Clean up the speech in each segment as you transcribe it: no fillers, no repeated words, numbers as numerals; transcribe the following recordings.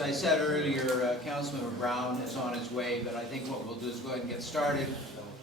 As I said earlier, Councilman Brown is on his way, but I think what we'll do is go ahead and get started.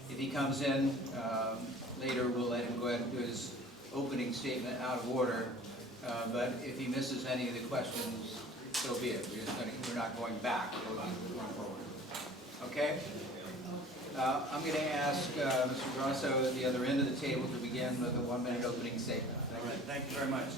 If he comes in later, we'll let him go ahead and do his opening statement out of order. But if he misses any of the questions, so be it. We're not going back. We're going forward. Okay? I'm going to ask Mr. Grosso at the other end of the table to begin with a 1-minute opening statement. All right, thank you very much.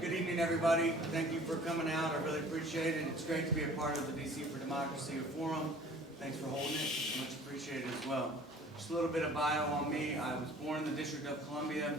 Good evening, everybody. Thank you for coming out. I really appreciate it. It's great to be a part of the DC for Democracy Forum. Thanks for holding it. Much appreciated as well. Just a little bit of bio on me. I was born in the District of Columbia,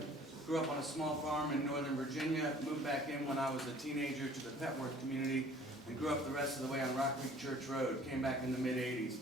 grew up on a small farm in Northern Virginia, moved back in when I was a teenager to the Petworth community, and grew up the rest of the way on Rock Creek Church Road. Came back in the mid-'80s.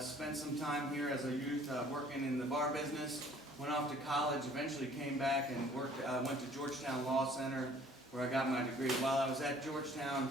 Spent some time here as a youth working in the bar business. Went off to college, eventually came back and worked. Went to Georgetown Law Center, where I got my degree. While I was at Georgetown,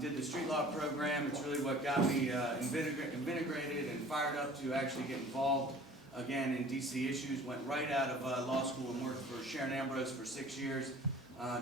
did the street law program. It's really what got me invigorated and fired up to actually get involved again in DC issues. Went right out of law school and worked for Sharon Ambrose for 6 years,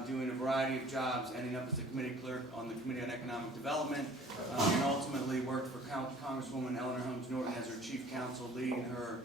doing a variety of jobs, ending up as a committee clerk on the Committee on Economic Development, and ultimately worked for Congresswoman Eleanor Holmes Norton as her chief counsel, leading her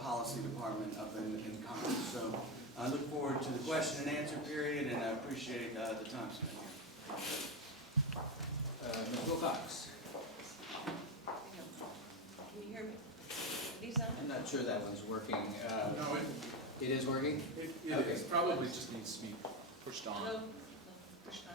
policy department up in Congress. So I look forward to the question and answer period, and I appreciate the time spent here. Ms. Wilcox. Can you hear me? These on? I'm not sure that one's working. No, It is working? it Okay. is. Probably just needs to be pushed on. Hello? Push on.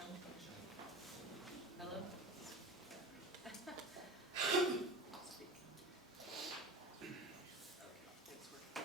Hello?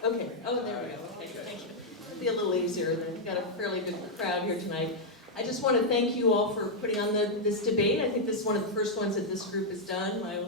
Okay, oh, there we go. Okay, thank you. It'll be a little easier. We've got a fairly good crowd here tonight. I just want to thank you all for putting on this debate. I think this is one of the first ones that this group has done. My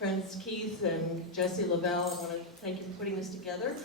friends Keith and Jesse Lavelle, I want to thank you for putting this together.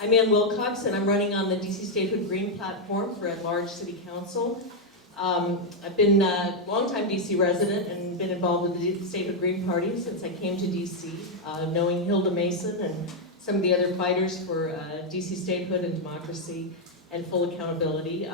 I'm Ann Wilcox, and I'm running on the DC Statehood Green platform for at-large city council. I've been a longtime DC resident and been involved with the Statehood Green Party since I came to DC, knowing Hilda Mason and some of the other fighters for DC statehood and democracy and full accountability.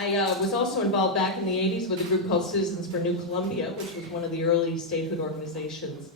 I was also involved back in the 80s with a group called Citizens for New Columbia, which was one of the early statehood organizations.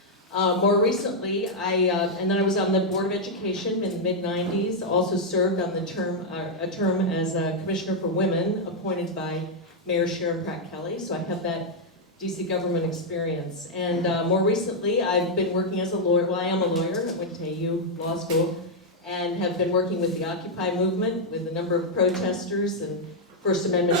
More recently, and then I was on the Board of Education in the mid-90s, also served on a term as a Commissioner for Women, appointed by Mayor Sharon Pratt Kelly, so I have that DC government experience. And more recently, I've been working as a lawyer. Well, I am a lawyer. I went to AU Law School and have been working with the Occupy movement with a number of protesters and First Amendment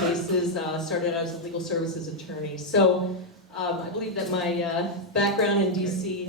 cases. Started out as a legal services attorney. So I believe that my background in DC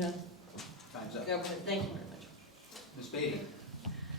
Time's up. government, thank you very much. Ms. Beatty.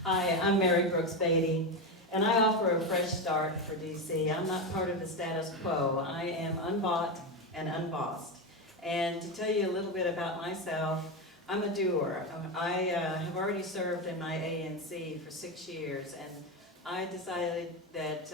Hi, I'm Mary Brooks Beatty, and I offer a fresh start for DC. I'm not part of the status quo. I am unbought and unbossed. And to tell you a little bit about myself, I'm a doer. I have already served in my ANC for 6 years, and I decided that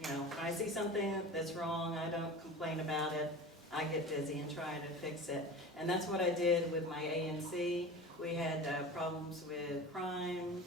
when I see something that's wrong, I don't complain about it. I get busy and try to fix it. And that's what I did with my ANC. We had problems with crime,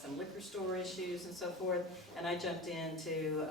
some liquor store issues and so forth, and I jumped in to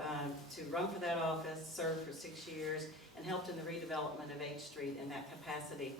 run for that office, served for 6 years, and helped in the redevelopment of H Street in that capacity.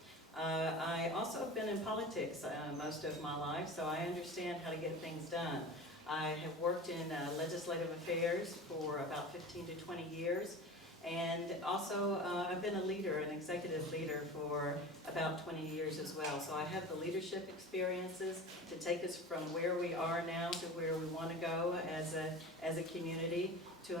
I also have been in politics most of my life, so I understand how to get things done. I have worked in legislative affairs for about 15 to 20 years, and also I've been a leader, an executive leader for about 20 years as well. So I have the leadership experiences to take us from where we are now to where we want to go as a community, to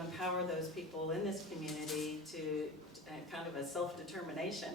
empower those people in this community to kind of a self-determination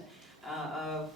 of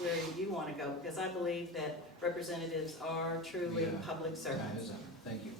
where you want to go, because I believe that representatives are truly public Time servants. is up. Thank you.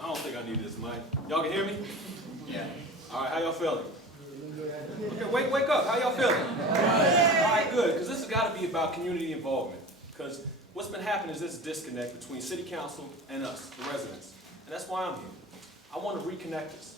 I don't think I need this mic. Y'all can hear me? Yeah. All right, how y'all feeling? Okay, wake up. How y'all feeling? All right, good, because this has got to be about community involvement. Because what's been happening is this disconnect between city council and us, the residents. And that's why I'm here. I want to reconnect us.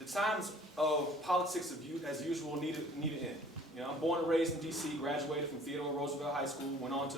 The times of politics as usual need to end. You know, I'm born and raised in D.C., graduated from Theodore Roosevelt High School, went on to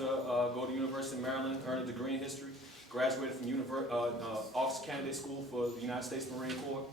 go to University of Maryland, earned a degree in history, graduated from Officer Candidate School for the United States Marine Corps,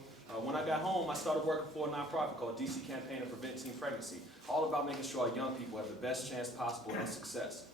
When I got home, I started working for a nonprofit called DC Campaign to Prevent Teen Pregnancy, all about making sure our young people have the best chance possible at success.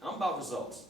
And I'm about results.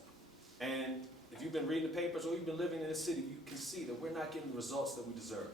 And if you've been reading the papers or you've been living in the city, you can see that we're not getting the results that we deserve.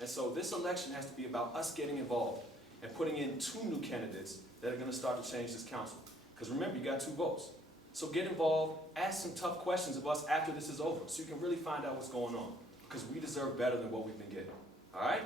And so this election has to be about us getting involved and putting in 2 new candidates that are going to start to change this council. Because remember, you got 2 votes. So get involved, ask some tough questions of us after this is over, so you can really find out what's going on. Because we deserve better than what we've been getting. All right?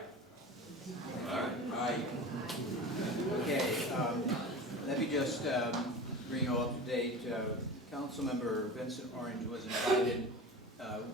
All right. All right. Okay, let me just bring you all up to date. Councilmember Vincent Orange was invited.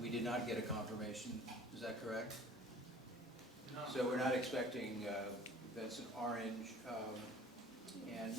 We did not get a confirmation. Is that correct? No. So we're not expecting Vincent Orange. And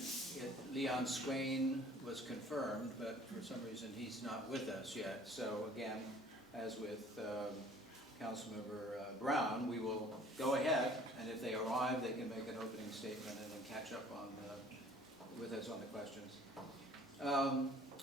Leon Swain was confirmed, but for some reason he's not with us yet. So again, as with Councilmember Brown, we will go ahead, and if they arrive, they can make an opening statement and then catch up on with us on the questions.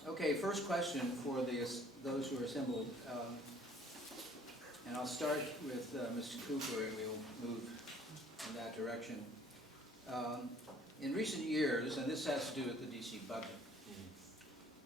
Okay, first question for those who are assembled, and I'll start with Mr. Cooper, and we'll move in that direction. In recent years, and this has to do with the DC budget,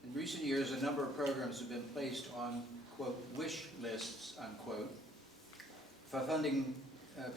in recent years, a number of programs have been placed on, quote, wish lists, unquote, for funding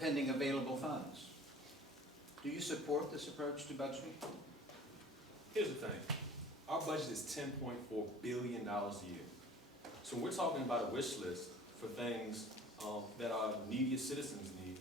pending available funds. Do you support this approach to budgeting? Here's the thing. Our budget is $10.4 billion a year. So when we're talking about a wish list for things that our neediest citizens need,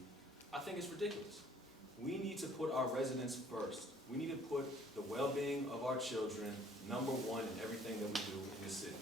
I think it's ridiculous. We need to put our residents first. We need to put the well-being of our children #1 in everything that we do in this city.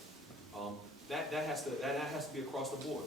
That has to be across the board.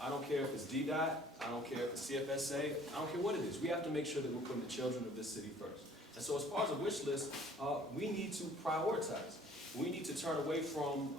I don't care if it's DDOT, I don't care if it's CFSA, I don't care what it is. We have to make sure that we're putting the children of this city first. And so as far as a wish list, we need to prioritize. We need to turn away from,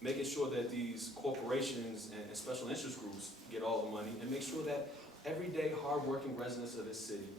making sure that these corporations and special interest groups get all the money, and make sure that everyday hardworking residents of this city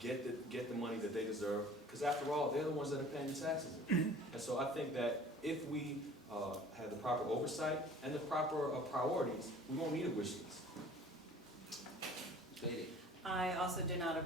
get the money that they deserve, because after all, they're the ones that are paying the taxes. And so I think that if we have the proper oversight and the proper priorities, we won't need a wish list. Katie? I also do not,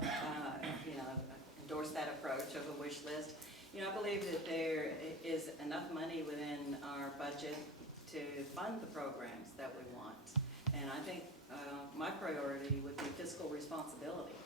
endorse that approach of a wish list. I believe that there is enough money within our budget to fund the programs that we want. And I think my priority would be fiscal responsibility,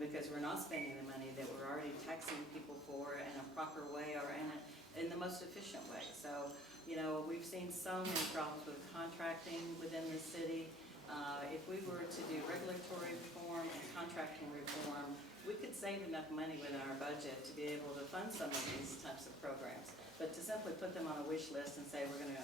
because we're not spending the money that we're already taxing people for in a proper way or in the most efficient way. So, we've seen so many problems with contracting within the city. If we were to do regulatory reform and contracting reform, we could save enough money within our budget to be able to fund some of these types of programs. But to simply put them on a wish list and say we're going to,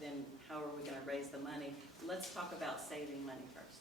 then how are we going to raise the money? Let's talk about saving money first.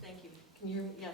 Thank you. Can you hear me? Yeah.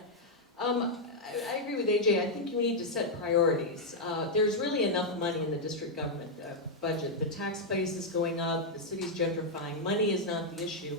I agree with AJ. I think you need to set priorities. There's really enough money in the district government budget. The tax base is going up, the city's gentrifying. Money is not the issue.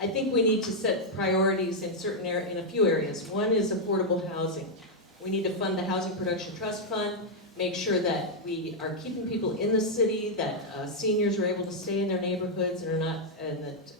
I think we need to set priorities in in a few areas. One is affordable housing. We need to fund the Housing Production Trust Fund, make sure that we are keeping people in the city, that seniors are able to stay in their neighborhoods and that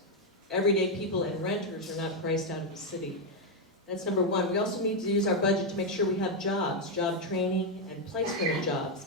everyday people and renters are not priced out of the city. That's number one. We also need to use our budget to make sure we have jobs, job training and placement of jobs,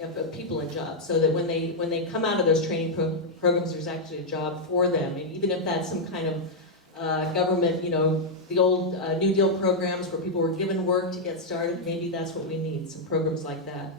of people in jobs, so that when they come out of those training programs, there's actually a job for them. And even if that's some kind of government, the old New Deal programs where people were given work to get started, maybe that's what we need, some programs like that.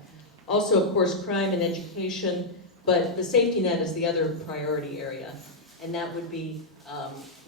Also, of course, crime and education, but the safety net is the other priority area. And that would be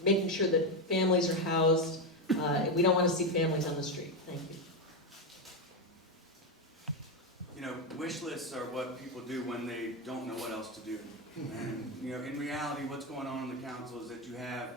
making sure that families are housed. We don't want to see families on the street. Thank you. Wish lists are what people do when they don't know what else to do. And, in reality, what's going on in the council is that you have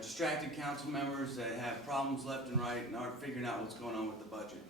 distracted council members that have problems left and right and aren't figuring out what's going on with the budget.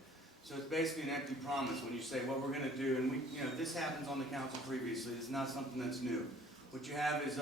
So it's basically an empty promise when you say what we're going to do, and this happens on the council previously. It's not something that's new. What you have is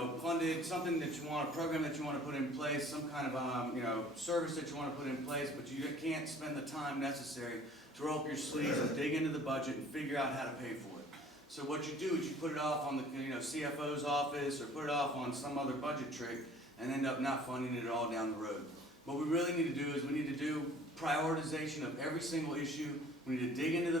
funded, something that you want, a program that you want to put in place, some kind of service that you want to put in place, but you can't spend the time necessary to roll up your sleeves and dig into the budget and figure out how to pay for it. So what you do is you put it off on the CFO's office or put it off on some other budget trick, and end up not funding it all down the road. What we really need to do is we need to do prioritization of every single issue. We need to dig into the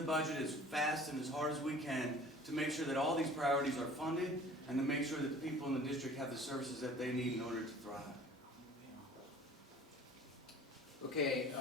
budget as fast and as hard as we can to make sure that all these priorities are funded and to make sure that the people in the district have the services that they need in order to thrive. Okay,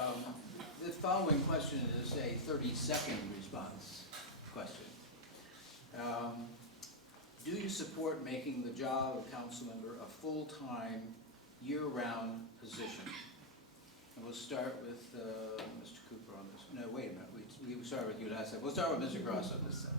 the following question is a 30-second response question. Do you support making the job of council member a full-time, year-round position? And we'll start with Mr. Cooper on this. No, wait a minute. We started with you last time. We'll start with Mr. Gross on this side.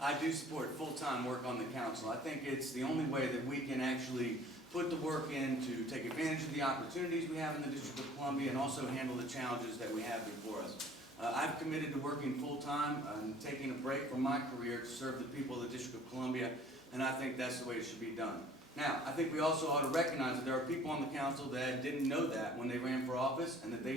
I do support full-time work on the council. I think it's the only way that we can actually put the work in to take advantage of the opportunities we have in the District of Columbia and also handle the challenges that we have before us. I've committed to working full-time and taking a break from my career to serve the people of the District of Columbia, and I think that's the way it should be done. Now, I think we also ought to recognize that there are people on the council that didn't know that when they ran for office and that they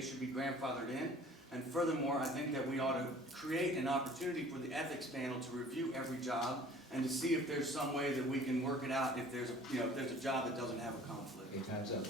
should be grandfathered in. And furthermore, I think that we ought to create an opportunity for the ethics panel to review every job and to see if there's some way that we can work it out if there's a, if there's a job that doesn't have a conflict. Okay, time's up.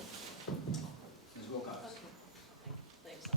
Ms. Wilcox. Thanks,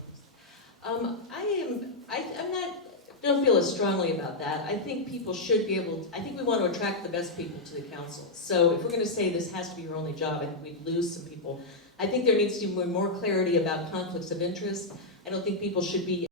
don't feel as strongly about that. I think people should be able, I think we want to attract the best people to the council. So if we're going to say this has to be your only job, I think we'd lose some people. I think there needs to be more clarity about conflicts of interest. I don't think people should be